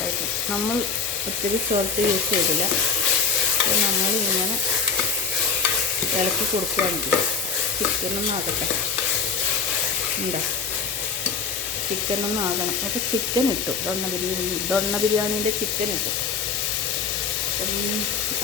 സോഫ്റ്റായിട്ട്. നമ്മൾ ഒത്തിരി സോൾട്ട് യൂസ് ചെയ്തില്ല. അപ്പോൾ നമ്മൾ ഇങ്ങനെ ഇളക്കി കൊടുക്കുകയാണെങ്കിൽ ചിക്കനൊന്നും ആകട്ടെ. എന്താ ചിക്കനൊന്നും ആകണം. അപ്പോൾ ചിക്കൻ ഇട്ടു. ദൊണ്ണ ബിരിയാണീൻ്റെ ചിക്കൻ ഇട്ടു.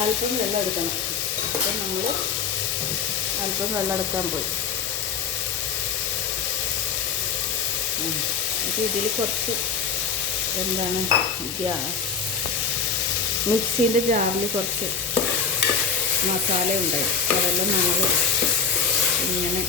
അല്പം വെള്ളം എടുക്കണം. അപ്പം നമ്മൾ അല്പം വെള്ളം എടുക്കാൻ പോയി. അപ്പോൾ ഇതിൽ കുറച്ച് എന്താണ് മിക്സീൻ്റെ ജാറിൽ കുറച്ച് മസാല ഉണ്ടായി. അതെല്ലാം നമ്മൾ ഇങ്ങനെ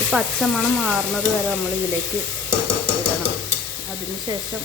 ഈ പച്ചമണം മാറുന്നത് വരെ നമ്മൾ ഇതിലേക്ക് ഇടണം. അതിന് ശേഷം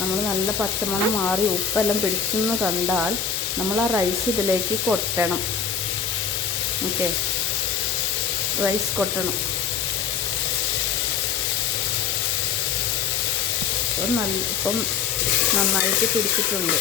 നമ്മൾ നല്ല പച്ചമണം മാറി ഉപ്പെല്ലാം പിടിച്ചെന്ന് കണ്ടാൽ നമ്മൾ ആ റൈസ് ഇതിലേക്ക് കൊട്ടണം. Okay, rice കൊട്ടണം. ഇപ്പം നന്നായിട്ട് പിടിച്ചിട്ടുണ്ട്.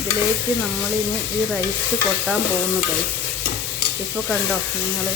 ഇതിലേക്ക് നമ്മളിനി ഈ റൈസ് കൊട്ടാൻ പോകുന്നു. റൈസ് ഇപ്പോൾ കണ്ടോ നിങ്ങൾ,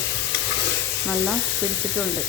നല്ല പിടിച്ചിട്ടുണ്ട്.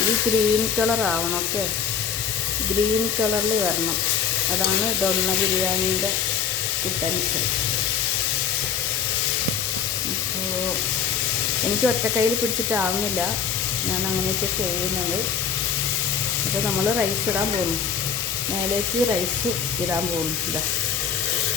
ഇത് ഗ്രീൻ കളർ ആവണം. ഓക്കെ, ഗ്രീൻ കളറിൽ വരണം. അതാണ് ദൊണ്ണ ബിരിയാണീൻ്റെ കുട്ടൻസ്. അപ്പോൾ എനിക്ക് ഒറ്റക്കൈയിൽ പിടിച്ചിട്ടാവുന്നില്ല, ഞാൻ അങ്ങനെയൊക്കെ ചെയ്യുന്നത്. അപ്പോൾ നമ്മൾ റൈസ് ഇടാൻ പോകുന്നു. മേലേക്ക് റൈസ് ഇടാൻ പോകുന്നു. ഇതാ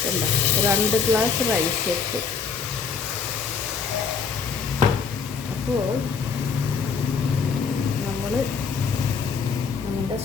എന്താ 2 ഗ്ലാസ് റൈസ് ഇട്ടു. അപ്പോൾ നമ്മുടെ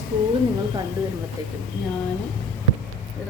സ്കൂൾ നിങ്ങൾ കണ്ടു വരുമ്പോഴത്തേക്കും ഞാൻ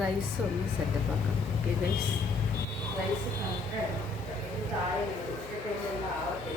റൈസ് ഒന്ന് സെറ്റപ്പ് ആക്കാം. ഓക്കെ ഗൈസ്, റൈസ് താഴെ ആവട്ടെ.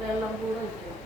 വെള്ളം കൂടെ വയ്ക്കും.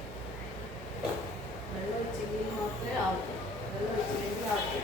വെള്ളം വെച്ചെങ്കിൽ മാത്രമേ ആവട്ടെ. വെള്ളം വെച്ചില്ലെങ്കിൽ ആവട്ടെ.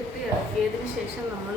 ഇട്ട് ഇറക്കിയതിന് ശേഷം നമ്മൾ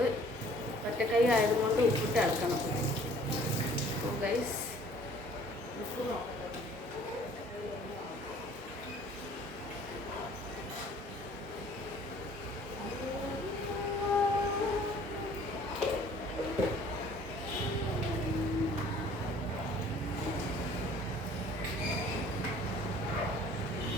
ഒറ്റക്കൈ ആയതുകൊണ്ട് ഉപ്പിട്ട് ഇളക്കണം. അപ്പോൾ ഗൈസ് ഉപ്പ് നോക്കണം.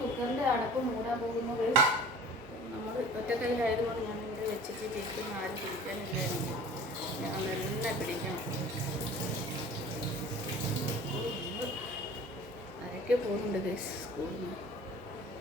കുക്കറിൻ്റെ അടപ്പ് മൂടാൻ പോകുന്നത് നമ്മൾ ഒറ്റക്കൈയിലായതുകൊണ്ട് ഞാൻ ഇവിടെ വെച്ചിട്ട് ചിക്കൻ ആരും പിടിക്കാനില്ലായിരുന്നു. ഞാൻ തന്നെ പിടിക്കണം. ആരൊക്കെ പോകുന്നുണ്ട് ഗൈസ് സ്കൂളിൽ നിന്ന്.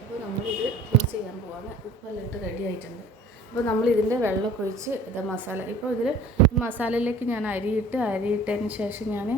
അപ്പോൾ നമ്മളിത് ക്ലോസ് ചെയ്യാൻ പോവാണ്. ഉപ്പെല്ലാം ഇട്ട് റെഡി ആയിട്ടുണ്ട്. അപ്പോൾ നമ്മളിതിൻ്റെ വെള്ളമൊക്കെ ഒഴിച്ച് ഇത് മസാല, ഇപ്പോൾ ഇതിൽ മസാലയിലേക്ക് ഞാൻ അരിയിട്ടതിന് ശേഷം ഞാൻ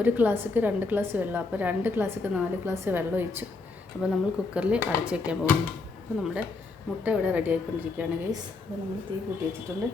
1 ഗ്ലാസ്സിക്ക് 2 ഗ്ലാസ് വെള്ളം, അപ്പോൾ 2 ഗ്ലാസ്സിക്ക് 4 ഗ്ലാസ് വെള്ളം ഒഴിച്ചു. അപ്പോൾ നമ്മൾ കുക്കറിൽ അടച്ച് വയ്ക്കാൻ പോകുന്നു. അപ്പോൾ നമ്മുടെ മുട്ട ഇവിടെ റെഡി ആയിക്കൊണ്ടിരിക്കുകയാണ് ഗൈസ്. അപ്പോൾ നമ്മൾ തീ കൂട്ടി വെച്ചിട്ടുണ്ട്.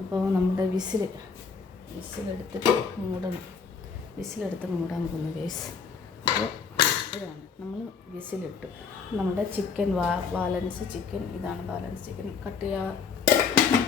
അപ്പോൾ നമ്മുടെ വിസിലെടുത്തിട്ട് മൂടാൻ പോകുന്നു ഗൈസ്. അപ്പോൾ ഇതാണ് നമ്മൾ വിസിലിട്ടു. നമ്മുടെ ചിക്കൻ ബാലൻസ് ചിക്കൻ, ഇതാണ് ബാലൻസ് ചിക്കൻ. കട്ട്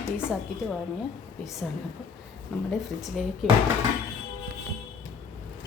പീസാക്കിയിട്ട് വാങ്ങിയ പീസാണ്. അപ്പോൾ നമ്മുടെ ഫ്രിഡ്ജിലേക്ക് വെക്കും,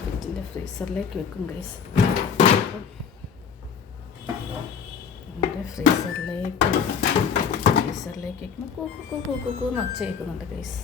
ഫ്രിഡ്ജിൻ്റെ ഫ്രീസറിലേക്ക് വെക്കും ഗൈസ്. അപ്പം നമ്മുടെ ഫ്രീസറിലേക്ക് വയ്ക്കുമ്പോൾ കൂന്ന് ഒച്ച കേൾക്കുന്നുണ്ട് ഗൈസ്.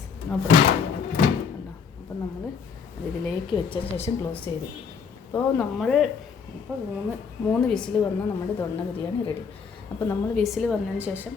ഉണ്ടോ? അപ്പം നമ്മൾ ഇതിലേക്ക് വെച്ചതിന് ശേഷം ക്ലോസ് ചെയ്തു. അപ്പോൾ നമ്മൾ ഇപ്പോൾ 3 വിസിൽ വന്നാൽ നമ്മുടെ ദൊണ്ണ ബിരിയാണി റെഡി. അപ്പോൾ നമ്മൾ വിസിൽ വന്നതിന് ശേഷം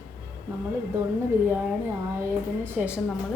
നമ്മൾ ദൊണ്ണ് ബിരിയാണി ആയതിന് ശേഷം നമ്മൾ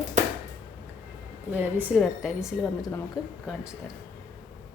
വിസിൽ വരട്ടെ, വിസിൽ വന്നിട്ട് നമുക്ക് കാണിച്ചു തരാം.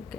ഓക്കെ.